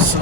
So,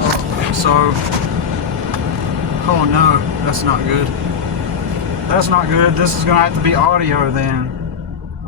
oh no, that's not good. That's not good. This is gonna have to be audio then.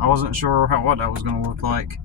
I wasn't sure what that was gonna look like.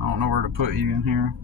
I don't know where to put you in here.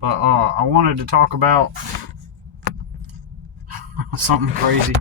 But I wanted to talk about something crazy.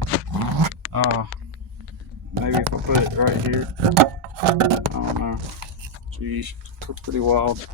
Maybe if I put it right here. I don't know. Jeez, pretty wild.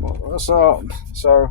What's up? So,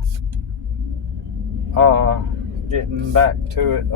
getting back to it.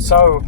So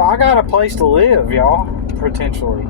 I got a place to live, y'all. Potentially.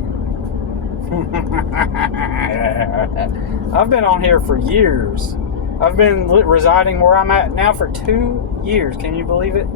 I've been on here for years. I've been residing where I'm at now for 2 years. Can you believe it?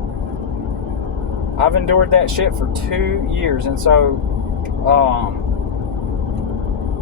I've endured that shit for 2 years. And so,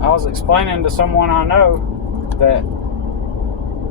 I was explaining to someone I know that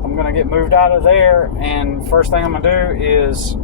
I'm going to get moved out of there. And first thing I'm going to do is,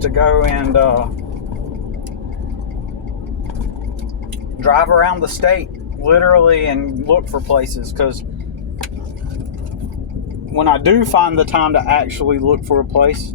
to go and drive around the state, literally, and look for places. Because when I do find the time to actually look for a place,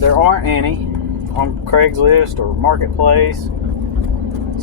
there aren't any on Craigslist or Marketplace.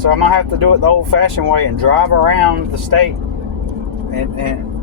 So I'm gonna have to do it the old-fashioned way and drive around the state and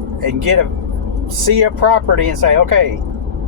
see a property and say, okay,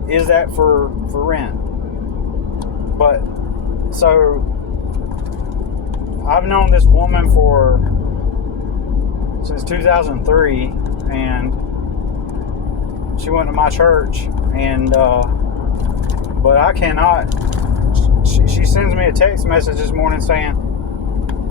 is that for rent? But so I've known this woman since 2003, and she went to my church, and but I cannot. She sends me a text message this morning saying,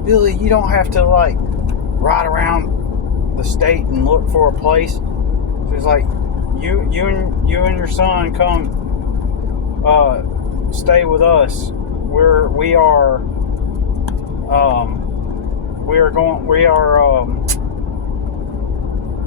Billy, you don't have to like ride around the state and look for a place. She's like, you and your son come stay with us. We are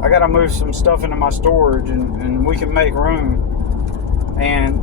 I gotta move some stuff into my storage, and we can make room. And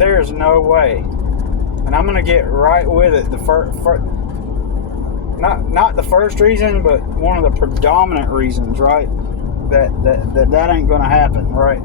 there's no way. And I'm gonna get right with it. Not the first reason, but one of the predominant reasons, right? That ain't gonna happen, right?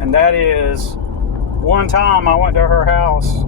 And that is, one time I went to her house,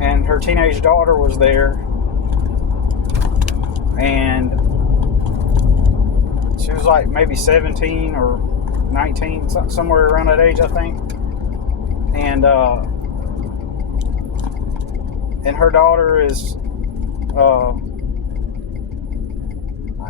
and her teenage daughter was there, and she was like maybe 17 or 19, somewhere around that age, I think. And her daughter is,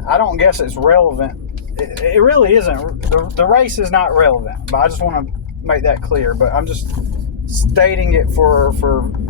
I don't guess it's relevant. It really isn't. The race is not relevant, but I just want to make that clear. But I'm just stating it for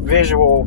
visual.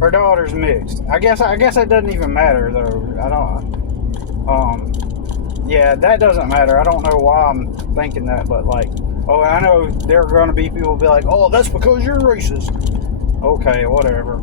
Her daughter's mixed. I guess that doesn't even matter, though. I don't. Yeah, that doesn't matter. I don't know why I'm thinking that, but like, oh, I know there are going to be people who be like, oh, that's because you're racist. Okay, whatever.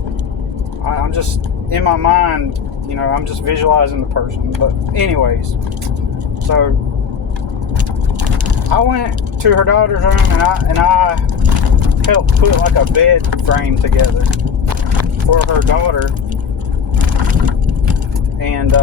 I'm just, in my mind, I'm just visualizing the person. But anyways, so I went to her daughter's room, and I helped put like a bed frame together for her daughter. And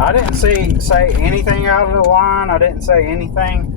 I didn't say anything out of the line. I didn't say anything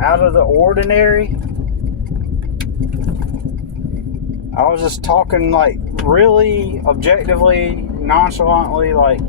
out of the ordinary. I was just talking like really objectively, nonchalantly, like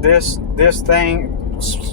this thing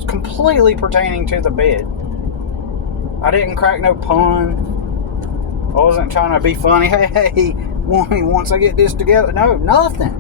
completely pertaining to the bed. I didn't crack no pun. I wasn't trying to be funny. Hey, once I get this together. No, nothing.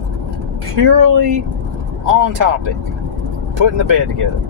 Purely on topic. Putting the bed together.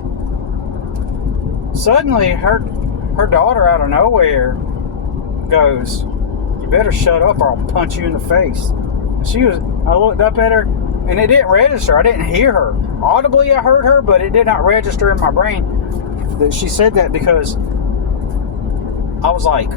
Suddenly, her daughter out of nowhere goes, "You better shut up or I'll punch you in the face." I looked up at her, and it didn't register. I didn't hear her. Audibly, I heard her, but it did not register in my brain that she said that, because I was like,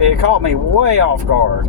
it caught me way off guard.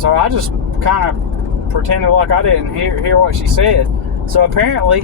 So I just kind of pretended like I didn't hear what she said. So apparently,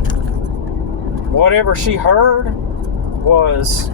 whatever she heard was,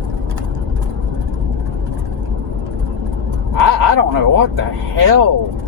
I don't know what the hell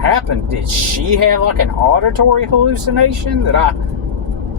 happened. Did she have like an auditory hallucination? Did I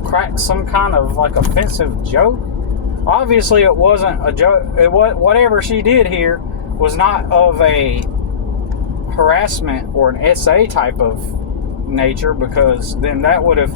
crack some kind of like offensive joke? Obviously it wasn't a joke. Whatever she did here was not of a harassment or an SA type of nature, because then that would have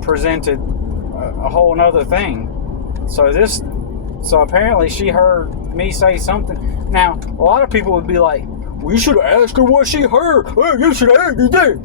presented a whole nother thing. So apparently she heard me say something. Now, a lot of people would be like, "We should have asked her what she heard. Hey, you should have asked her that."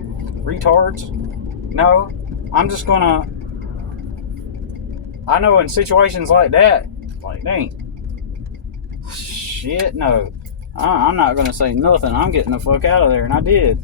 Retards. No, I'm just gonna. I know in situations like that, like, dang, shit, no, I'm not gonna say nothing. I'm getting the fuck out of there, and I did.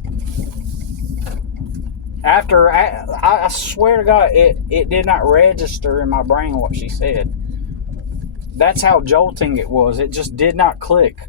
After I swear to God, it did not register in my brain what she said. That's how jolting it was. It just did not click.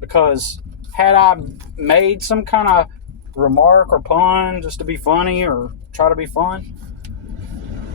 Because had I made some kind of remark or pun just to be funny or try to be fun,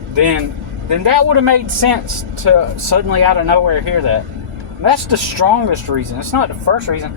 then that would have made sense to suddenly out of nowhere hear that. And that's the strongest reason. It's not the first reason,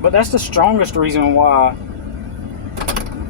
but that's the strongest reason why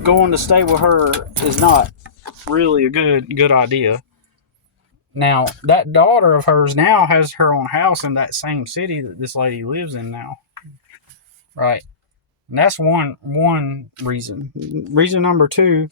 going to stay with her is not really a good idea. Now, that daughter of hers now has her own house in that same city that this lady lives in now. Right. And that's one reason. Reason number two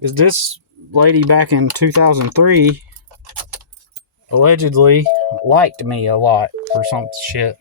is this lady back in 2003 allegedly liked me a lot for some shit.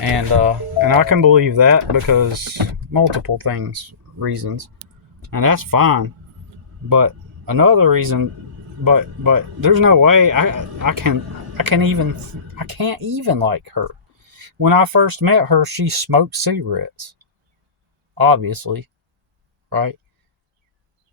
And I can believe that because multiple reasons. And that's fine. But another reason, but there's no way I can't even like her. When I first met her, she smoked cigarettes. Obviously. Right?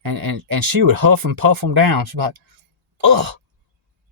And she would huff and puff them down. She'd be like, "Ugh,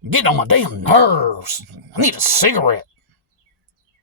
getting on my damn nerves. I need a cigarette."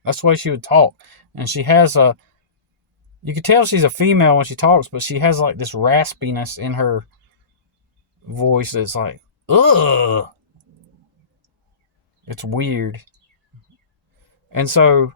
That's the way she would talk. And she has you could tell she's a female when she talks, but she has like this raspiness in her voice that's like, ugh. It's weird. And so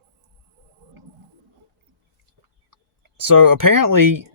apparently,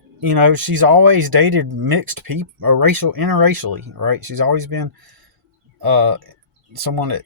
she's always dated mixed people or interracially, right? She's always been someone that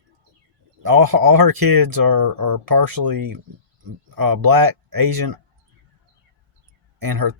all her kids are partially black, Asian, and her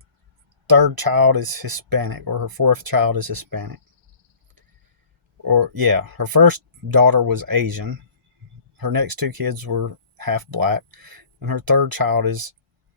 third child is Hispanic, or her fourth child is Hispanic. Or, yeah, her first daughter was Asian. Her next two kids were half black. And her third child is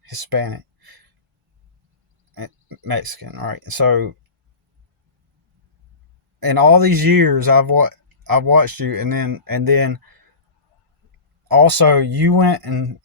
Hispanic. Mexican, all right. So, in all these years, I've watched you, and then also you went and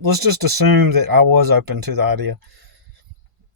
let's just assume that I was open to the idea.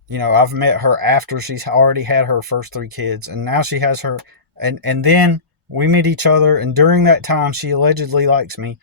I've met her after she's already had her first three kids, and now she has her, and then we meet each other, and during that time, she allegedly likes me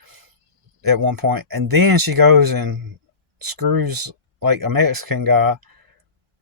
at one point, and then she goes and screws like a Mexican guy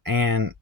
and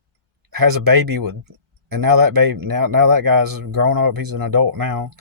has a baby with, and now that baby, now that guy's grown up, he's an adult now,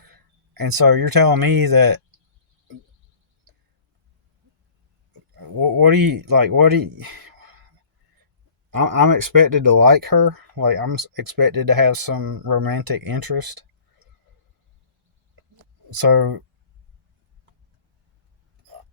and so you're telling me that what do you I'm expected to like her, like I'm expected to have some romantic interest. So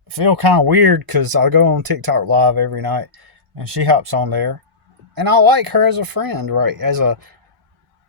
I feel kind of weird because I go on TikTok live every night and she hops on there and I like her as a friend, right?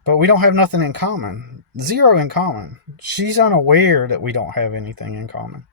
But we don't have nothing in common. Zero in common. She's unaware that we don't have anything in common.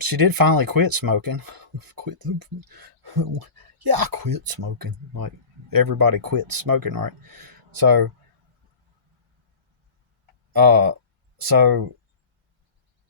She did finally quit smoking. Yeah, I quit smoking. Like, everybody quit smoking, right? So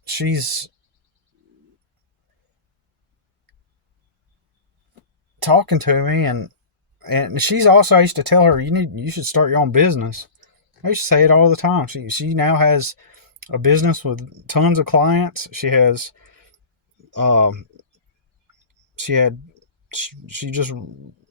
she's talking to me, and she's also, I used to tell her, you should start your own business. I used to say it all the time. She now has a business with tons of clients. She has she just,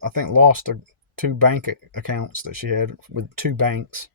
I think, lost 2 bank accounts that she had with 2 banks.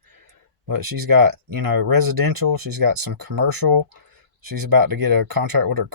But she's got, residential. She's got some commercial. She's about to get a contract with her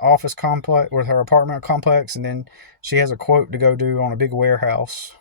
office complex, with her apartment complex, and then she has a quote to go do on a big warehouse.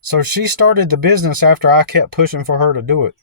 So she started the business after I kept pushing for her to do it.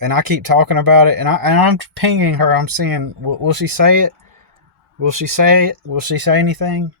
And I keep talking about it, and I'm pinging her. I'm saying, will she say it? Will she say it? Will she say anything?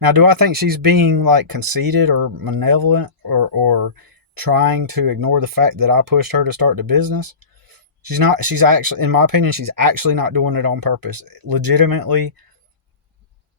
Now, do I think she's being like conceited or malevolent or trying to ignore the fact that I pushed her to start the business? She's not. She's actually, in my opinion, she's actually not doing it on purpose. Legitimately,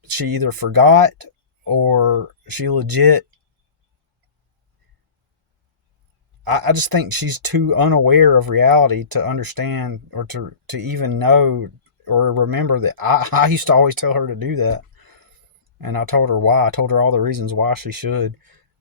she either forgot or she legit. I just think she's too unaware of reality to understand or to even know or remember that I used to always tell her to do that. And I told her why. I told her all the reasons why she should.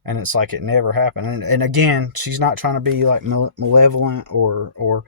And it's like it never happened. And again, she's not trying to be like malevolent or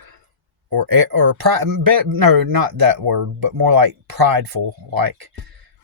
no, not that word, but more like prideful.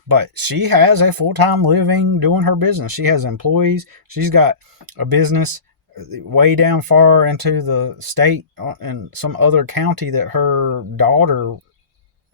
But she has a full-time living doing her business. She has employees. She's got a business way down far into the state and some other county that her daughter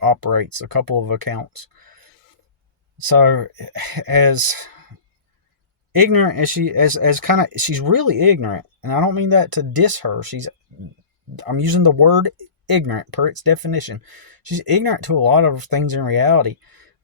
operates a couple of accounts. So as ignorant as she as kind of, she's really ignorant, and I don't mean that to diss her. I'm using the word ignorant per its definition. She's ignorant to a lot of things in reality,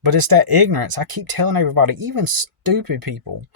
but it's that ignorance. I keep telling everybody, even stupid people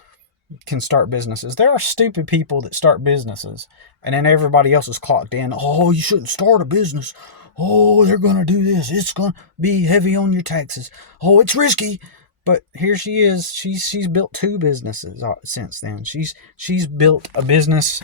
can start businesses. There are stupid people that start businesses, and then everybody else is clocked in. Oh, you shouldn't start a business. Oh, they're going to do this. It's going to be heavy on your taxes. Oh, it's risky. But here she is. She's built 2 businesses since then. She's built a business.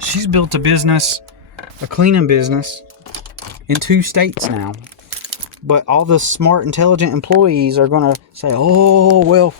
She's built a cleaning business in 2 states now. But all the smart, intelligent employees are going to say, oh, well,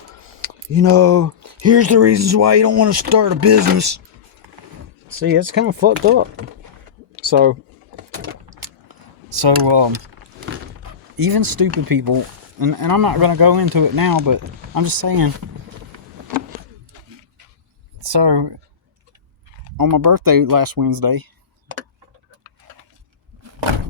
here's the reasons why you don't want to start a business. See, it's kind of fucked up. So even stupid people, and I'm not going to go into it now, but I'm just saying. So, on my birthday last Wednesday,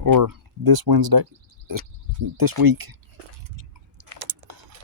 or this Wednesday, this week,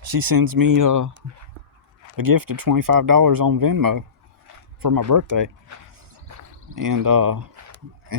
she sends me a gift of $25 on Venmo for my birthday, and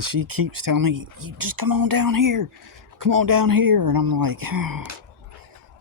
she keeps telling me, "You just come on down here, and I'm like,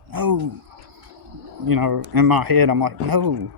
no, in my head I'm like, no,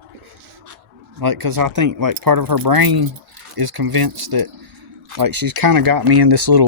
because I think part of her brain is convinced that she's kind of got me in this little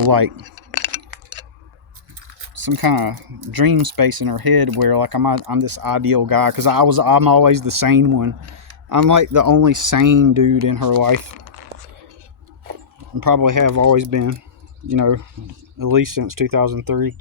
some kind of dream space in her head where I'm this ideal guy, because I'm always the sane one. I'm the only sane dude in her life, and probably have always been, at least since 2003.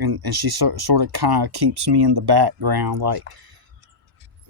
And she sort of kind of keeps me in the background,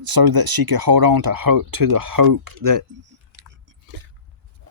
so that she could hold on to the hope that,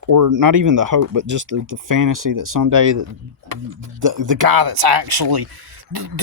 or not even the hope, but just the fantasy that someday that the guy that's actually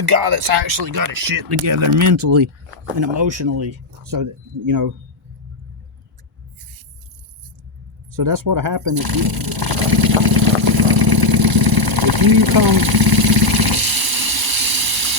got his shit together mentally and emotionally, so that so that's what happened if you come.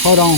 Hold on.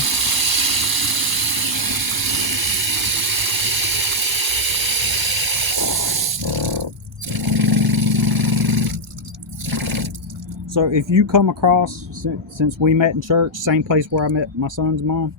So if you come across, since we met in church, same place where I met my son's mom,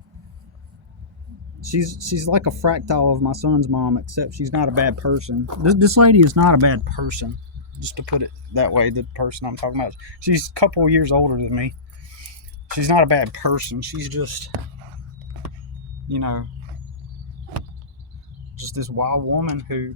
she's like a fractal of my son's mom, except she's not a bad person. This lady is not a bad person, just to put it that way. The person I'm talking about, she's a couple of years older than me. She's not a bad person. She's just, just this wild woman who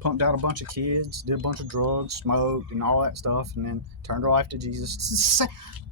pumped out a bunch of kids, did a bunch of drugs, smoked, and all that stuff, and then turned her life to Jesus.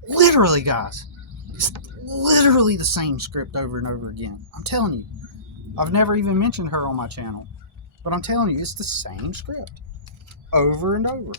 Literally, guys, it's literally the same script over and over again. I'm telling you. I've never even mentioned her on my channel, but I'm telling you, it's the same script over and over.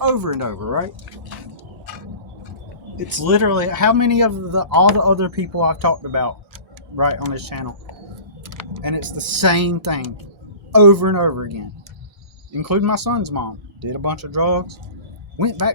Over and over, right? It's literally how many of all the other people I've talked about right on this channel, and it's the same thing over and over again, including my son's mom. Did a bunch of drugs,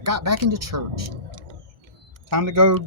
got back into church. Time to go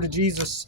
to Jesus,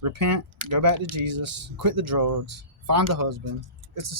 repent, go back to Jesus, quit the drugs, find the husband. It's the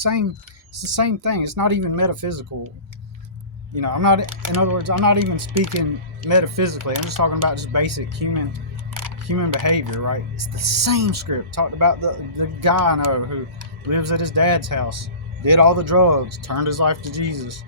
same thing. It's not even metaphysical. You know, in other words, I'm not even speaking metaphysically. I'm just talking about just basic human behavior, right? It's the same script. Talked about the guy I know who lives at his dad's house, did all the drugs, turned his life to Jesus.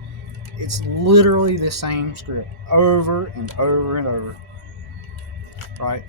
It's literally the same script over and over and over, right?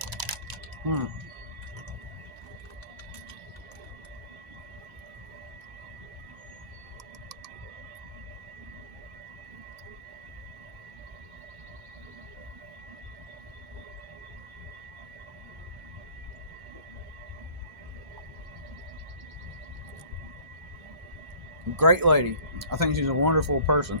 Great lady. I think she's a wonderful person.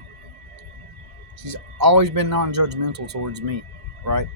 She's always been non-judgmental towards me, right?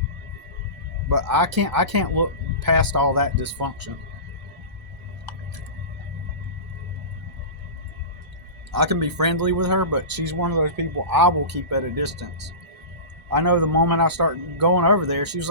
But I can't look past all that dysfunction. I can be friendly with her, but she's one of those people I will keep at a distance. I know the moment I start going over there, she's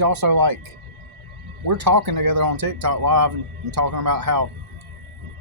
also like, we're talking together on TikTok live and talking about how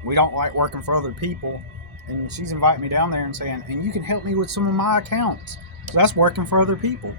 we don't like working for other people, and she's inviting me down there and saying, and you can help me with some of my accounts. So that's working for other people.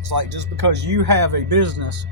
It's like, just because you have a business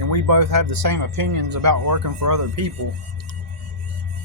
and we both have the same opinions about working for other people,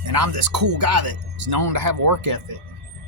and I'm this cool guy that's known to have work ethic,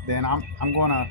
then I'm going to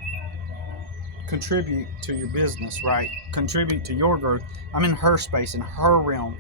contribute to your business, right? Contribute to your growth. I'm in her space, in her realm.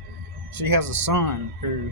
She has a son who,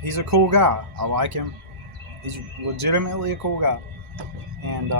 he's a cool guy. I like him. He's legitimately a cool guy. And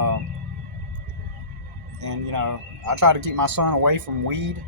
you know, I try to keep my son away from weed.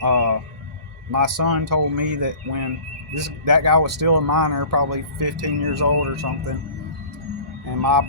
My son told me that when that guy was still a minor, probably 15 years old or something, and my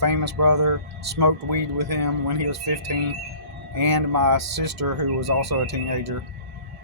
famous brother, smoked weed with him when he was 15, and my sister, who was also a teenager,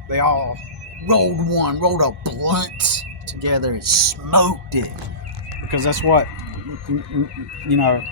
they all rolled a blunt together and smoked it, because that's what, you know,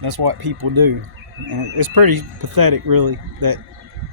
that's what people do. And it's pretty pathetic, really, that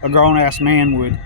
a grown-ass man would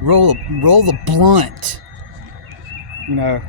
roll the blunt, you know,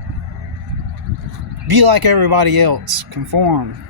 be like everybody else, conform,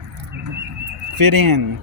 fit in.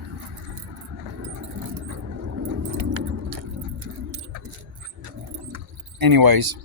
Anyways,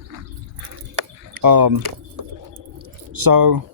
so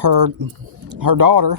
her daughter,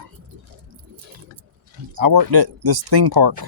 I worked at this theme park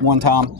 one time,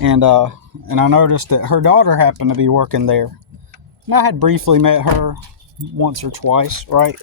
and I noticed that her daughter happened to be working there. And I had briefly met her once or twice, right?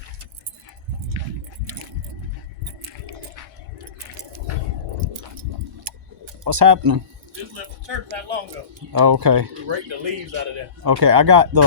What's happening? Just left the church not long ago. Oh, okay. We raked the leaves out of there. Okay, I got the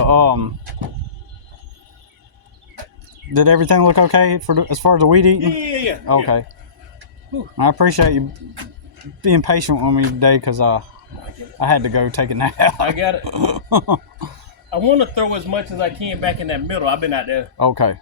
Did everything look okay as far as the weed eating? Yeah. Okay. Yeah. I appreciate you being patient with me today, because I had to go take a nap. I got it. I want to throw as much as I can back in that middle. I've been out there. Okay.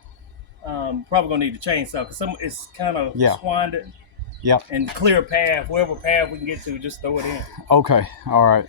Probably gonna need a chainsaw because it's kind of swinded. Yep. And clear path, wherever path we can get to, just throw it in. Okay. All right.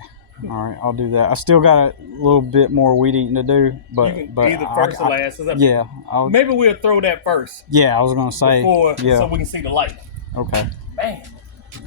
I'll do that. I still got a little bit more weed eating to do, but either first or last. Yeah. Maybe we'll throw that first. Yeah, I was gonna say so we can see the light. Okay. Man,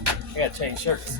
I gotta change shirts.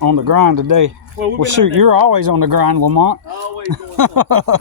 On the grind today. Well, shoot, you're always on the grind, Lamont. Always doing something.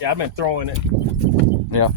Yeah, I've been throwing it. Yeah.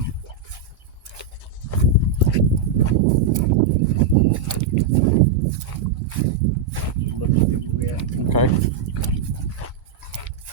Okay.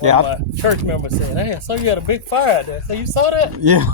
Yeah, My church member said, "Hey, I saw you had a big fire out there. So you saw that?" yeah.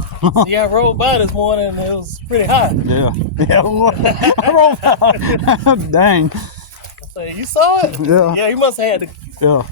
Yeah, I rode by this morning and it was pretty hot. Yeah. I rolled out. Dang. I said, "You saw it?" Yeah. Yeah, he must have had to. Yeah.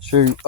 Shoot.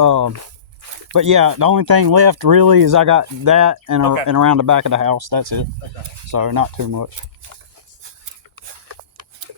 But yeah, the only thing left really is I got that and, Okay. and around the back of the house. That's it. Okay. So not too much.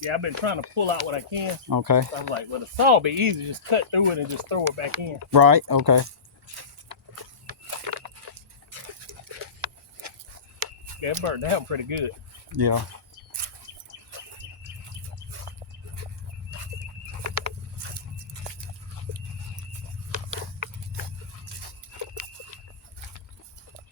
Yeah, I've been trying to pull out what I can. Okay. So I was like, well, the saw will be easy. Just cut through it and just throw it back in. Right. Okay. Yeah, it burned down pretty good. Yeah.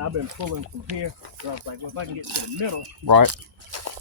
I've been pulling from here. So I was like, well, if I can get to the middle, Right.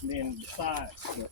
and then the sides, you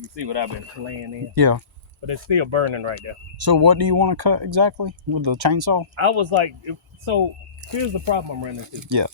can see what I've been laying in. Yeah. But it's still burning right there. So what do you want to cut exactly with the chainsaw? I was like, so here's the problem I'm running into. Yeah.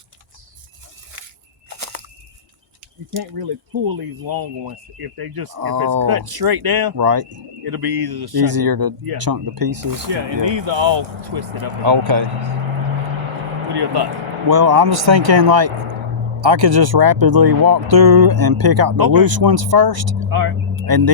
You can't really pull these long ones. If Oh. it's cut straight down, Right. it'll be easier to chunk Easier to Yeah. chunk the pieces. Yeah, and these are all twisted up. Okay. What are your thoughts? Well, I'm just thinking like I could just rapidly walk through and pick out the Okay. loose ones first, All right. and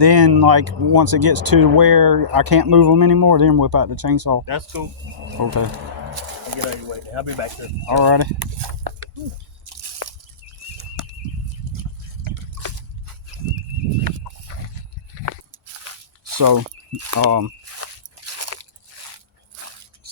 then like once it gets to where I can't move them anymore, then whip out the chainsaw. That's cool. Okay. I'll get out of your way. I'll be back there. Alrighty. So,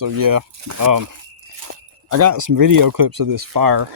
yeah, I got some video clips of this fire.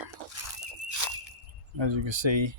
As you can see,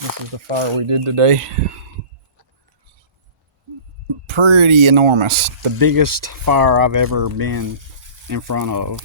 this is the fire we did today. Pretty enormous. The biggest fire I've ever been in front of.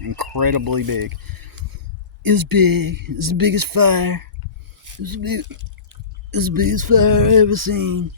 Incredibly big. It's big. It's the biggest fire. It's the biggest fire I've ever seen.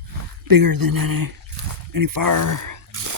Bigger than any fire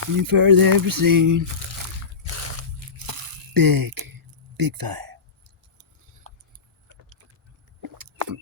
they've ever seen. Big fire.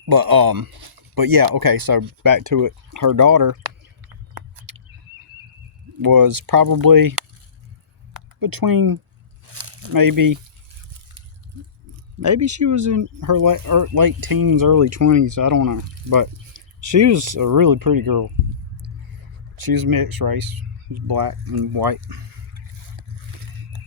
But yeah, okay, so back to it. Her daughter was probably between maybe she was in her late teens, early 20s, I don't know, but she was a really pretty girl. She was mixed race. She was black and white.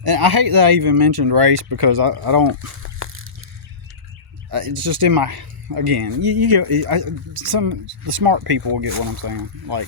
And I hate that I even mentioned race because I don't, it's just in my, again, you get, the smart people will get what I'm saying. Like,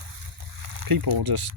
people just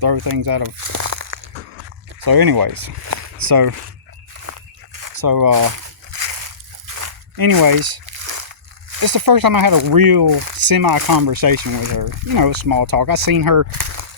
throw things out of, so anyways, anyways, it's the first time I had a real semi-conversation with her. You know, small talk. I seen her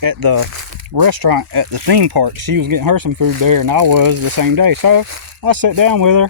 at the restaurant at the theme park. She was getting her some food there, and I was the same day. So I sat down with her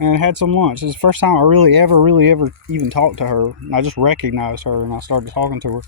and had some lunch. It's the first time I really ever even talked to her. And I just recognized her, and I started talking to her.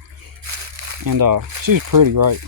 And she was pretty, right?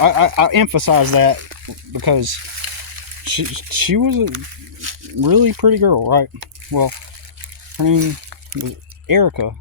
I emphasize that because she was a really pretty girl, right? Well, her name was Erica,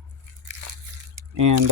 and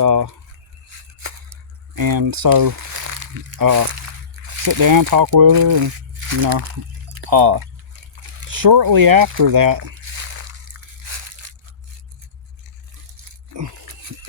so sit down, talk with her, and you know, shortly after that,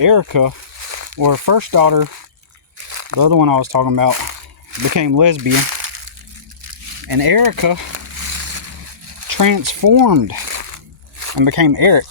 Erica, or her first daughter, the other one I was talking about, became lesbian, and Erica transformed and became Eric,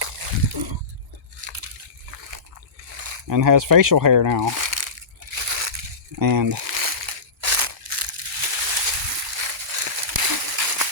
and has facial hair now, and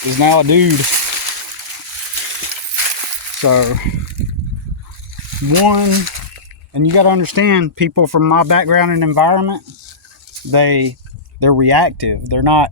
is now a dude. So and you got to understand, people from my background and environment, they're reactive. They're not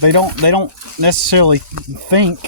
they don't necessarily think,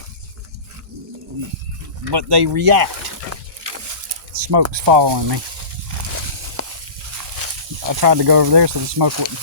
but they react. Smoke's following me. I tried to go over there so the smoke wouldn't,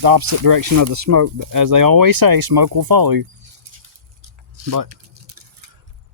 the opposite direction of the smoke. But as they always say, smoke will follow you. But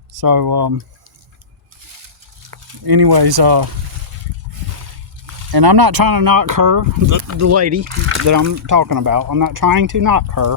so anyways, and I'm not trying to knock her, the lady that I'm talking about. I'm not trying to knock her.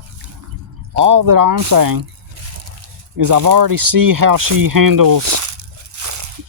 All that I'm saying is I've already see how she handles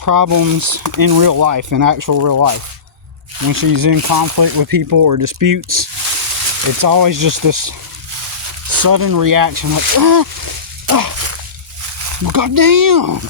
problems in real life, in actual real life. When she's in conflict with people or disputes, it's always just this sudden reaction, like, God damn,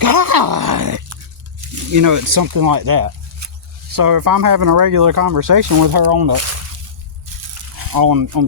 God, you know, it's something like that. So if I'm having a regular conversation with her on the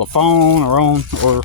phone or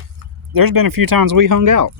there's been a few times we hung out,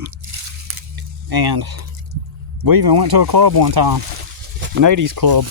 and we even went to a club one time, an 80s club,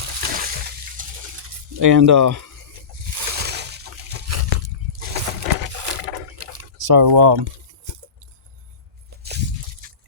and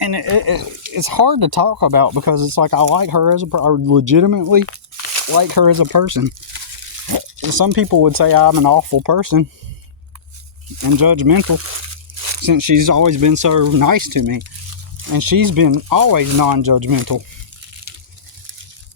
and it's hard to talk about because it's like I like her as I legitimately like her as a person. Some people would say I'm an awful person and judgmental since she's always been so nice to me, and she's been always non-judgmental.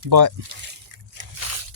But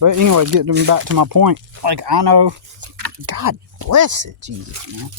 anyway, getting back to my point, like, I know, God bless it, Jesus, man.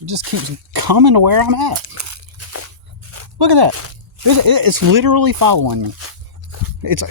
It just keeps coming to where I'm at. Look at that. It's literally following me. It's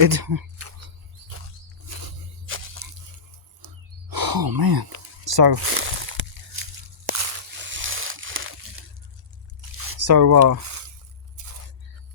oh man. So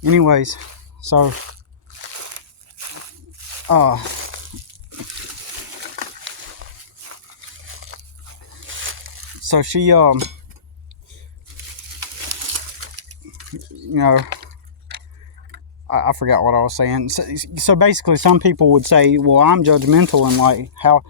anyways, so she you know, I forgot what I was saying. So basically, some people would say, well, I'm judgmental, and like, how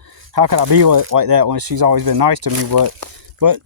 could I be like that when she's always been nice to me? But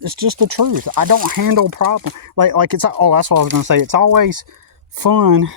it's just the truth. I don't handle problems like it's, oh, that's what I was gonna say. It's always fun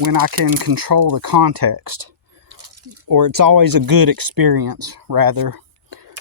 when I can control the context, or it's always a good experience, rather.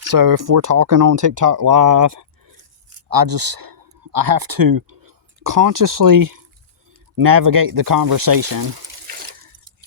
So if we're talking on TikTok Live, I have to consciously navigate the conversation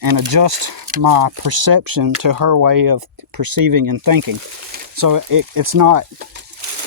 and adjust my perception to her way of perceiving and thinking. So it's not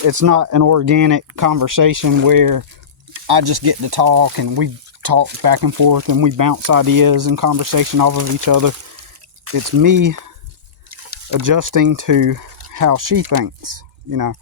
an organic conversation where I just get to talk and we talk back and forth and we bounce ideas and conversation off of each other. It's me adjusting to how she thinks, you know,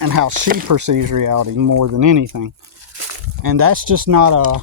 and how she perceives reality more than anything. And that's just not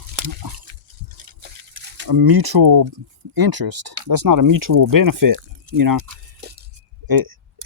a mutual interest. That's not a mutual benefit, you know.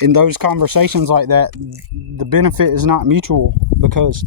In those conversations like that, the benefit is not mutual because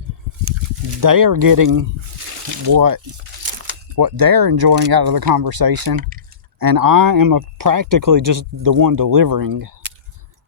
they are getting what they're enjoying out of the conversation, and I am practically just the one delivering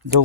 the,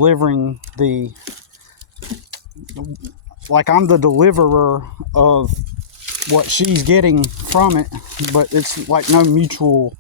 like, I'm the deliverer of what she's getting from it, but it's like no mutual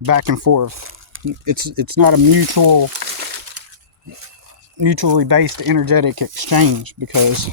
back and forth. It's not a mutually based energetic exchange, because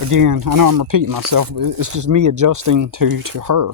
again, I know I'm repeating myself, but it's just me adjusting to her,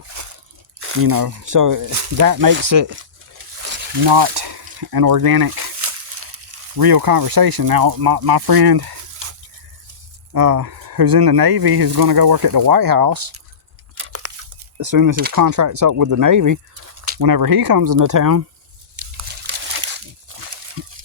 you know. So that makes it not an organic, real conversation. Now, my friend who's in the Navy, who's going to go work at the White House as soon as his contract's up with the Navy, whenever he comes into town,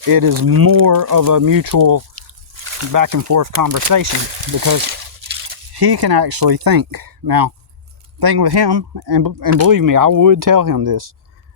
it is more of a mutual back and forth conversation because he can actually think. Now, thing with him, and believe me, I would tell him this.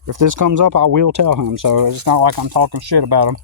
If this comes up, I will tell him. So it's not like I'm talking shit about him.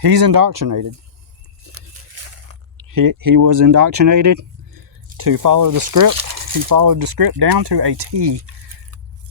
He's indoctrinated. He was indoctrinated to follow the script. He followed the script down to a T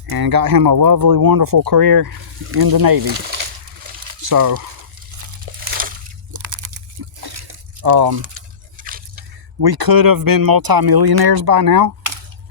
and got him a lovely, wonderful career in the Navy. So, we could have been multimillionaires by now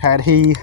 had he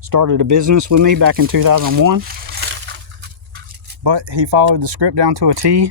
started a business with me back in 2001. but he followed the script down to a T.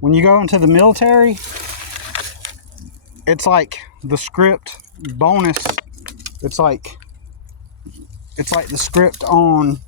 When you go into the military, it's like the script bonus. It's like the script on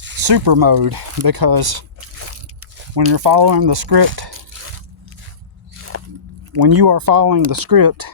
super mode, because when you're following the script, when you are following the script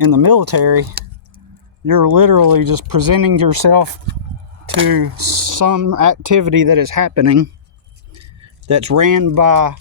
in the military, you're literally just presenting yourself to some activity that is happening that's ran by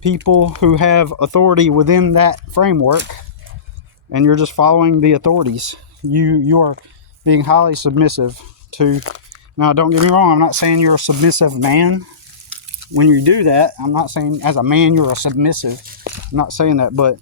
people who have authority within that framework, and you're just following the authorities. You are being highly submissive to. Now, don't get me wrong, I'm not saying you're a submissive man when you do that. I'm not saying as a man you're a submissive. I'm not saying that, but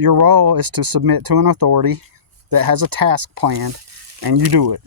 your role is to submit to an authority that has a task planned, and you do it.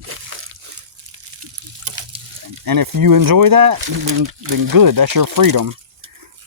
And if you enjoy that, then good. That's your freedom.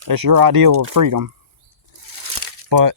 That's your ideal of freedom. But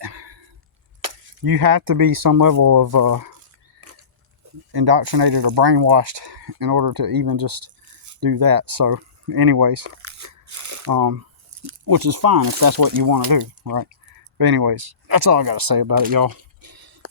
you have to be some level of indoctrinated or brainwashed in order to even just do that. So anyways, which is fine if that's what you want to do, right? But anyways, that's all I got to say about it, y'all.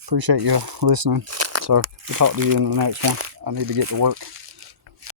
Appreciate you listening. So we'll talk to you in the next one. I need to get to work.